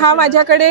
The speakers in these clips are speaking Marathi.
हा माझ्याकडे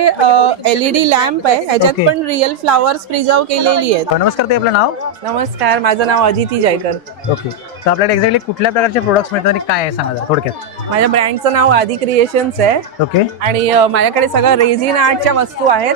LED लॅम्प आहे, ह्याच्यात Okay. पण रिअल फ्लावर्स प्रिझर्व केलेली आहेत. नमस्कार, ते आपलं नाव? नमस्कार, माझं नाव अदिती जयकर. ओके. तर आपल्याला एक्झॅक्टली कुठल्या प्रकारचे प्रोडक्ट्स मिळतात आणि काय आहे सांगा जरा थोडक्यात. माझ्या ब्रँडचं नाव आदी क्रिएशन्स आहे. ओके. आणि माझ्याकडे सगळं रेझिन आर्टच्या वस्तू आहेत.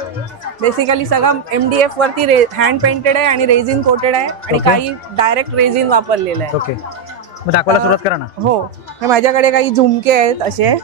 बेसिकली सगळं MDF वरती हँड पेंटेड आहे आणि रेझिन कोटेड आहे आणि Okay. काही डायरेक्ट रेझिन वापरलेलं आहे. ओके, मग दाखवायला सुरुवात करा ना. हो, हे माझ्याकडे काही झुमके आहेत असे,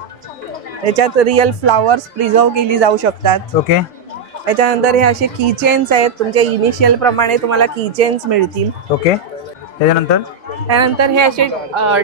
त्याच्यात रिअल फ्लावर्स प्रिझर्व केली जाऊ शकतात. ओके. त्याच्यानंतर हे असे कीचेन्स आहेत, तुमच्या इनिशियल प्रमाणे तुम्हाला कीचेन्स मिळतील. ओके. त्याच्यानंतर त्यानंतर हे असे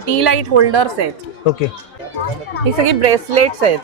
टी लाईट होल्डर्स आहेत. ओके. ही सगळी ब्रेसलेट्स आहेत.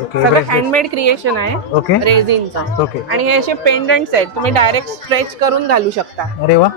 ओके. सगळं हँडमेड क्रिएशन आहे. ओके. रेझिनचं. ओके. आणि हे असे पेंडंट्स आहेत, तुम्ही डायरेक्ट स्ट्रेच करून घालू शकता. अरे वा,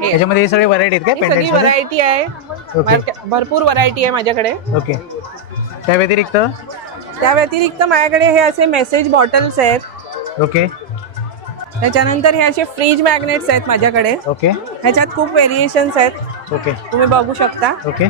हे याच्यामध्ये हे सगळे व्हरायटी आहेत ही काय सगळी पेंडेंट्स? व्हरायटी आहे. ओके. भरपूर व्हरायटी आहे माझ्याकडे. ओके. त्या व्यतिरिक्त त्या व्यतिरिक्त माझ्याकडे हे असे मेसेज बॉटल्स आहेत. ओके. त्याच्यानंतर हे असे फ्रीज मॅग्नेट्स आहेत माझ्याकडे. ओके. ह्याच्यात खूप व्हेरिएशन्स आहेत, ओके. तुम्ही बघू शकता. ओके.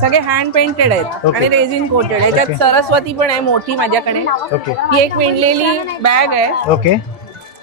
सगळे हँड पेंटेड आहेत Okay. आणि रेझिन कोटेड. ह्याच्यात Okay. सरस्वती पण आहे मोठी माझ्याकडे. ओके. ही एक विणलेली बॅग आहे. ओके.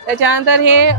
त्याच्यानंतर हे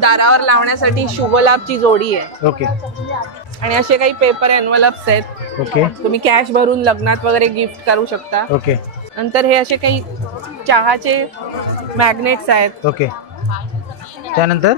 दारावर लावण्यासाठी शुभलाभची जोडी आहे. ओके. आणि असे काही पेपर एनवलप्स आहेत, ओके. तुम्ही कॅश भरून लग्नात वगैरे गिफ्ट करू शकता. ओके. नंतर हे असे काही चहाचे मॅग्नेट्स आहेत. ओके. त्यानंतर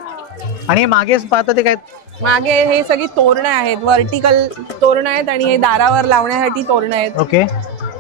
आणि हे मागे पाहता ते काय? मागे हे सगळी तोरणं आहेत, व्हर्टिकल तोरणं आहेत आणि हे दारावर लावण्यासाठी तोरणं आहेत. ओके.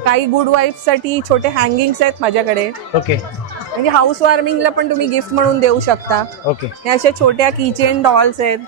काही गुड वाईफ साठी छोटे हँगिंग्स आहेत माझ्याकडे. ओके. म्हणजे हाऊस वॉर्मिंगला पण तुम्ही गिफ्ट म्हणून देऊ शकता. ओके. हे अशा छोट्या किचेन डॉल्स आहेत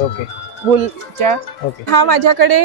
ओके. वूलच्या. ओके. हा माझ्याकडे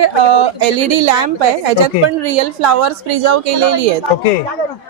LED लॅम्प आहे, ह्याच्यात Okay. पण रिअल फ्लावर्स प्रिझर्व केलेली आहेत. ओके.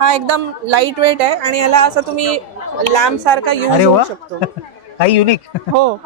हा एकदम लाईट वेट आहे आणि याला असं तुम्ही लॅम्प सारखा युज अरे होऊ वा, शकतो. काही युनिक. हो.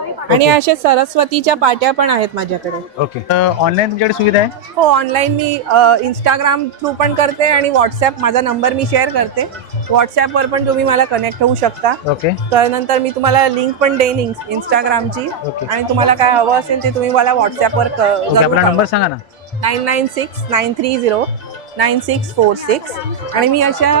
आणि असे सरस्वतीच्या पाट्या पण आहेत माझ्याकडे. ओके. ऑनलाईन तुमच्याकडे सुविधा आहे? हो, ऑनलाईन मी इंस्टाग्राम थ्रू पण करते आणि व्हॉट्सॲप, माझा नंबर मी शेअर करते. व्हॉट्सॲपवर पण तुम्ही मला कनेक्ट होऊ शकता. ओके. त्यानंतर मी तुम्हाला लिंक पण देईन इंस्टाग्रामची. ओके. आणि तुम्हाला काय हवं असेल ते तुम्ही मला व्हॉट्सॲपवर ओके, आपला नंबर सांगा ना. 9969309646. आणि मी अशा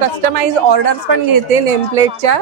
कस्टमाइज ऑर्डर्स पण घेते नेमप्लेटच्या.